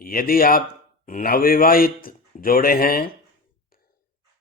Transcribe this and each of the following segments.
यदि आप नवविवाहित जोड़े हैं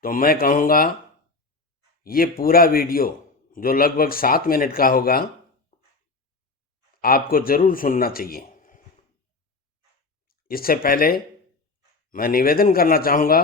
तो मैं कहूँगा ये पूरा वीडियो जो लगभग 7 मिनट का होगा आपको ज़रूर सुनना चाहिए। इससे पहले मैं निवेदन करना चाहूँगा,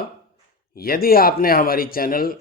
यदि आपने हमारी चैनल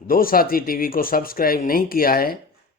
दो साथी टीवी को सब्सक्राइब नहीं किया है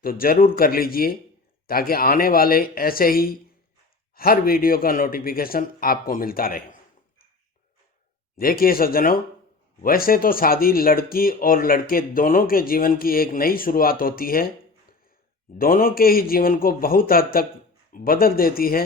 तो ज़रूर कर लीजिए, ताकि आने वाले ऐसे ही हर वीडियो का नोटिफिकेशन आपको मिलता रहे। देखिए सज्जनों, वैसे तो शादी लड़की और लड़के दोनों के जीवन की एक नई शुरुआत होती है, दोनों के ही जीवन को बहुत हद तक बदल देती है।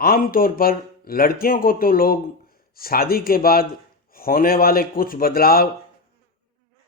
आमतौर पर लड़कियों को तो लोग शादी के बाद होने वाले कुछ बदलाव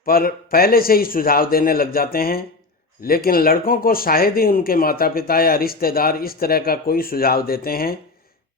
पर पहले से ही सुझाव देने लग जाते हैं, लेकिन लड़कों को शायद ही उनके माता पिता या रिश्तेदार इस तरह का कोई सुझाव देते हैं,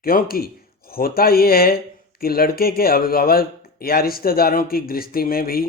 क्योंकि होता ये है कि लड़के के अभिभावक या रिश्तेदारों की गृहस्थी में भी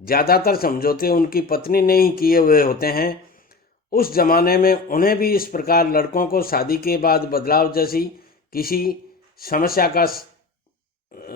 ज़्यादातर समझौते उनकी पत्नी ने ही किए हुए होते हैं। उस जमाने में उन्हें भी इस प्रकार लड़कों को शादी के बाद बदलाव जैसी किसी समस्या का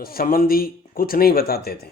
संबंधी कुछ नहीं बताते थे।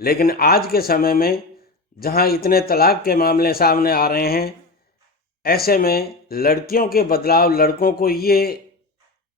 लेकिन आज के समय में जहां इतने तलाक के मामले सामने आ रहे हैं, ऐसे में लड़कियों के बदलाव लड़कों को ये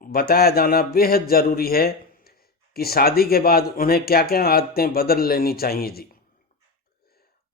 बताया जाना बेहद ज़रूरी है कि शादी के बाद उन्हें क्या क्या आदतें बदल लेनी चाहिए जी।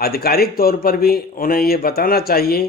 आधिकारिक तौर पर भी उन्हें ये बताना चाहिए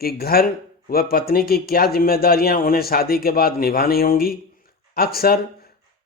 कि घर व पत्नी की क्या जिम्मेदारियां उन्हें शादी के बाद निभानी होंगी। अक्सर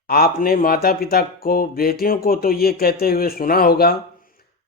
आपने माता पिता को, बेटियों को तो ये कहते हुए सुना होगा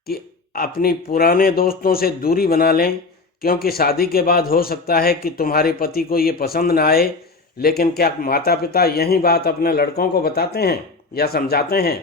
कि अपनी पुराने दोस्तों से दूरी बना लें, क्योंकि शादी के बाद हो सकता है कि तुम्हारे पति को ये पसंद ना आए। लेकिन क्या माता पिता यही बात अपने लड़कों को बताते हैं या समझाते हैं?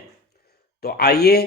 तो आइए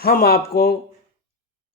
हम आपको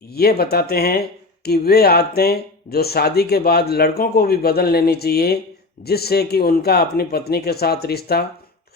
ये बताते हैं कि वे आदतें जो शादी के बाद लड़कों को भी बदल लेनी चाहिए, जिससे कि उनका अपनी पत्नी के साथ रिश्ता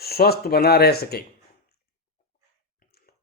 स्वस्थ बना रह सके।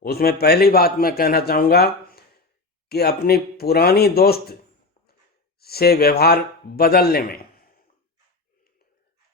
उसमें पहली बात मैं कहना चाहूँगा कि अपनी पुरानी दोस्त से व्यवहार बदलने में,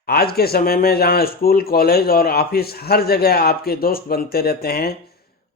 आज के समय में जहाँ स्कूल, कॉलेज और ऑफिस हर जगह आपके दोस्त बनते रहते हैं,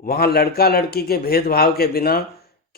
वहाँ लड़का लड़की के भेदभाव के बिना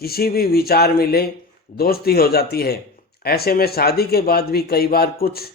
किसी भी विचार मिले दोस्ती हो जाती है। ऐसे में शादी के बाद भी कई बार कुछ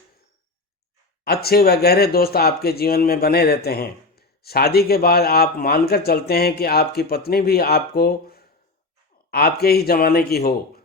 अच्छे व गहरे दोस्त आपके जीवन में बने रहते हैं। शादी के बाद आप मानकर चलते हैं कि आपकी पत्नी भी आपको आपके ही ज़माने की हो,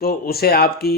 तो उसे आपकी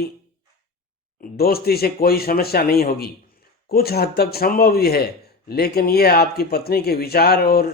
दोस्ती से कोई समस्या नहीं होगी। कुछ हद तक संभव भी है, लेकिन यह आपकी पत्नी के विचार और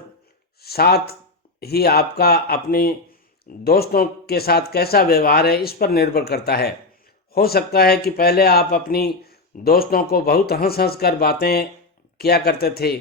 साथ ही आपका अपने दोस्तों के साथ कैसा व्यवहार है, इस पर निर्भर करता है। हो सकता है कि पहले आप अपनी दोस्तों को बहुत हंस हंस कर बातें किया करते थे,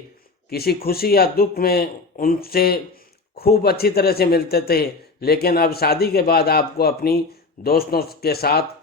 किसी खुशी या दुख में उनसे खूब अच्छी तरह से मिलते थे, लेकिन अब शादी के बाद आपको अपनी दोस्तों के साथ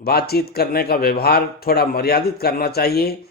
बातचीत करने का व्यवहार थोड़ा मर्यादित करना चाहिए।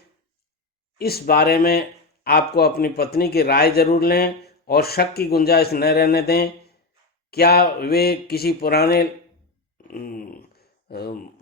इस बारे में आपको अपनी पत्नी की राय जरूर लें और शक की गुंजाइश न रहने दें। क्या वे किसी पुराने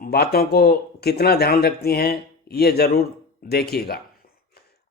बातों को कितना ध्यान रखती हैं, ये ज़रूर देखिएगा।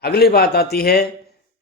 अगली बात आती है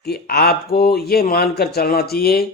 कि आपको ये मानकर चलना चाहिए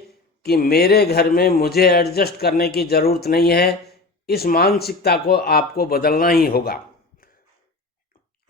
कि मेरे घर में मुझे एडजस्ट करने की ज़रूरत नहीं है। इस मानसिकता को आपको बदलना ही होगा।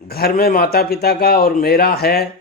घर में माता पिता का और मेरा है,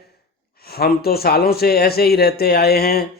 हम तो सालों से ऐसे ही रहते आए हैं,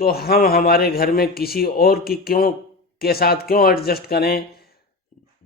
तो हम हमारे घर में किसी और की के साथ क्यों एडजस्ट करें?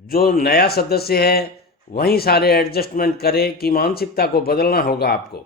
जो नया सदस्य है वहीं सारे एडजस्टमेंट करे कि मानसिकता को बदलना होगा आपको।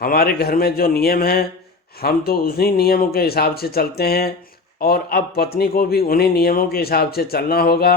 हमारे घर में जो नियम हैं, हम तो उसी नियमों के हिसाब से चलते हैं, और अब पत्नी को भी उन्हीं नियमों के हिसाब से चलना होगा।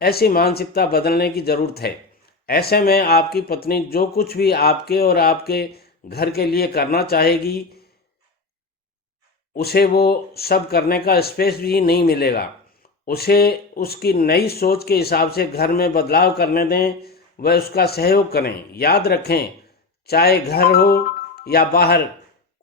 ऐसी मानसिकता बदलने की ज़रूरत है। ऐसे में आपकी पत्नी जो कुछ भी आपके और आपके घर के लिए करना चाहेगी, उसे वो सब करने का स्पेस भी नहीं मिलेगा। उसे उसकी नई सोच के हिसाब से घर में बदलाव करने दें, वह उसका सहयोग करें। याद रखें, चाहे घर हो या बाहर,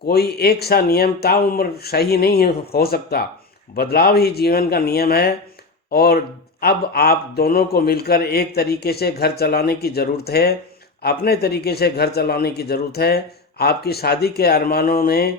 कोई एक सा नियम ताउम्र सही नहीं हो सकता। बदलाव ही जीवन का नियम है, और अब आप दोनों को मिलकर एक तरीके से घर चलाने की ज़रूरत है, अपने तरीके से घर चलाने की ज़रूरत है। आपकी शादी के अरमानों में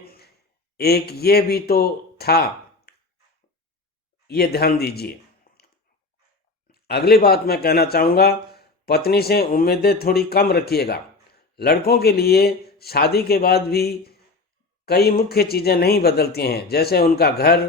एक ये भी तो था, ये ध्यान दीजिए। अगली बात मैं कहना चाहूँगा, पत्नी से उम्मीदें थोड़ी कम रखिएगा। लड़कों के लिए शादी के बाद भी कई मुख्य चीज़ें नहीं बदलती हैं, जैसे उनका घर,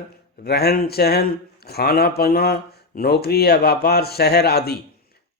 रहन सहन, खाना पीना, नौकरी या व्यापार, शहर आदि।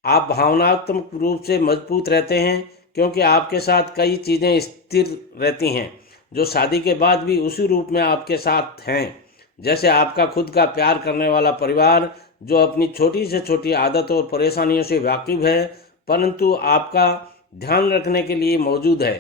आप भावनात्मक रूप से मजबूत रहते हैं क्योंकि आपके साथ कई चीज़ें स्थिर रहती हैं जो शादी के बाद भी उसी रूप में आपके साथ हैं। जैसे आपका खुद का प्यार करने वाला परिवार जो अपनी छोटी से छोटी आदतों और परेशानियों से वाकिफ है, परंतु आपका ध्यान रखने के लिए मौजूद है।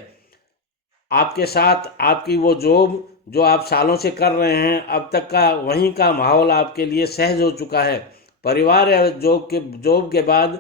आपके साथ आपकी वो जॉब जो आप सालों से कर रहे हैं, अब तक का वहीं का माहौल आपके लिए सहज हो चुका है। परिवार या जॉब के बाद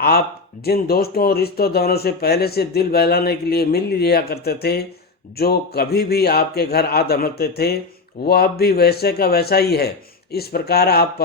आप जिन दोस्तों और रिश्तेदारों से पहले से दिल बहलाने के लिए मिल लिया करते थे, जो कभी भी आपके घर आ धमकते थे, वो अब भी वैसे का वैसा ही है। इस प्रकार आप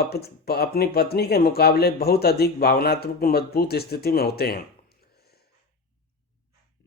अपनी पत्नी के मुकाबले बहुत अधिक भावनात्मक मजबूत स्थिति में होते हैं।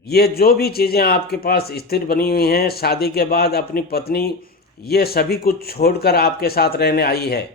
ये जो भी चीज़ें आपके पास स्थिर बनी हुई हैं, शादी के बाद अपनी पत्नी ये सभी कुछ छोड़कर आपके साथ रहने आई है।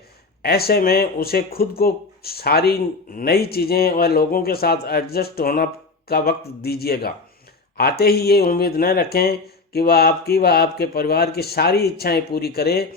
ऐसे में उसे खुद को सारी नई चीज़ें और लोगों के साथ एडजस्ट होना का वक्त दीजिएगा। आते ही ये उम्मीद न रखें कि वह आपकी व आपके परिवार की सारी इच्छाएं पूरी करे,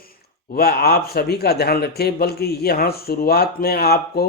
वह आप सभी का ध्यान रखे, बल्कि यहाँ शुरुआत में आपको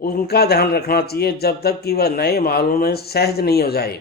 उनका ध्यान रखना चाहिए जब तक कि वह नए माहौल में सहज नहीं हो जाए।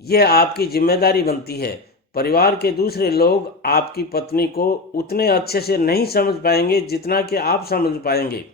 यह आपकी जिम्मेदारी बनती है। परिवार के दूसरे लोग आपकी पत्नी को उतने अच्छे से नहीं समझ पाएंगे जितना कि आप समझ पाएंगे।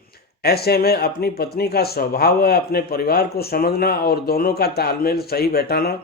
ऐसे में अपनी पत्नी का स्वभाव व अपने परिवार को समझना और दोनों का तालमेल सही बैठाना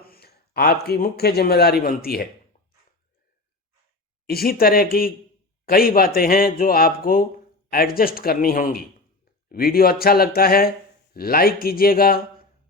आपकी मुख्य जिम्मेदारी बनती है। इसी तरह की कई बातें हैं जो आपको एडजस्ट करनी होंगी। वीडियो अच्छा लगता है लाइक कीजिएगा,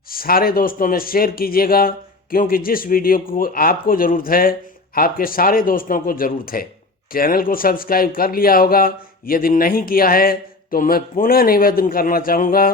सारे दोस्तों में शेयर कीजिएगा, क्योंकि जिस वीडियो को आपको ज़रूरत है आपके सारे दोस्तों को ज़रूरत है। चैनल को सब्सक्राइब कर लिया होगा, यदि नहीं किया है तो मैं पुनः निवेदन करना चाहूँगा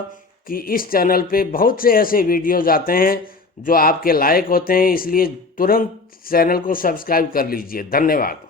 कि इस चैनल पे बहुत से ऐसे वीडियोज़ आते हैं जो आपके लायक होते हैं, इसलिए तुरंत चैनल को सब्सक्राइब कर लीजिए। धन्यवाद।